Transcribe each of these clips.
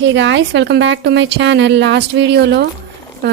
Hey guys, welcome back to my channel. Last వీడియోలో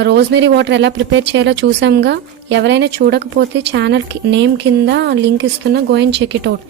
rosemary water ఎలా prepare చేయాలో చూసాంగా. ఎవరైనా చూడకపోతే ఛానల్ నేమ్ కింద లింక్ ఇస్తున్నా, go and check it out.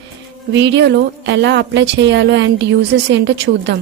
వీడియోలో ఎలా అప్లై చేయాలో అండ్ యూజెస్ ఏంటో చూద్దాం.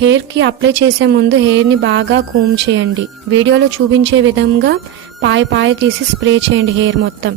హెయిర్కి అప్లై చేసే ముందు హెయిర్ని బాగా కూమ్ చేయండి. వీడియోలో చూపించే విధంగా పాయ తీసి స్ప్రే చేయండి హెయిర్ మొత్తం.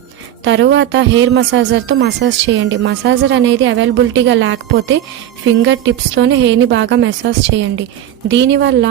తరువాత హెయిర్ మసాజర్తో మసాజ్ చేయండి. మసాజర్ అనేది అవైలబిలిటీగా లేకపోతే ఫింగర్ టిప్స్తోనే హెయిర్ని బాగా మసాజ్ చేయండి. దీనివల్ల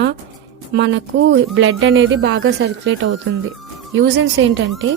మనకు బ్లడ్ అనేది బాగా సర్క్యులేట్ అవుతుంది. యూజెస్ ఏంటంటే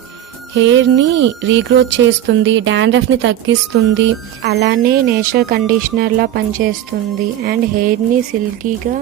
హెయిర్ని రీగ్రోత్ చేస్తుంది, డాండ్రఫ్ని తగ్గిస్తుంది, అలానే నేచురల్ కండిషనర్లా పనిచేస్తుంది అండ్ హెయిర్ని సిల్కీగా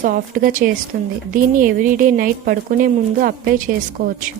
సాఫ్ట్గా చేస్తుంది. దీన్ని ఎవ్రీడే నైట్ పడుకునే ముందు అప్లై చేసుకోవచ్చు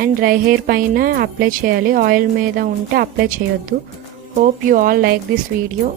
అండ్ డ్రై హెయిర్ పైన అప్లై చేయాలి, ఆయిల్ మీద ఉంటే అప్లై చేయొద్దు. Hope you all like this video.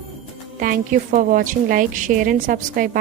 Thank you for watching. Like, share and subscribe.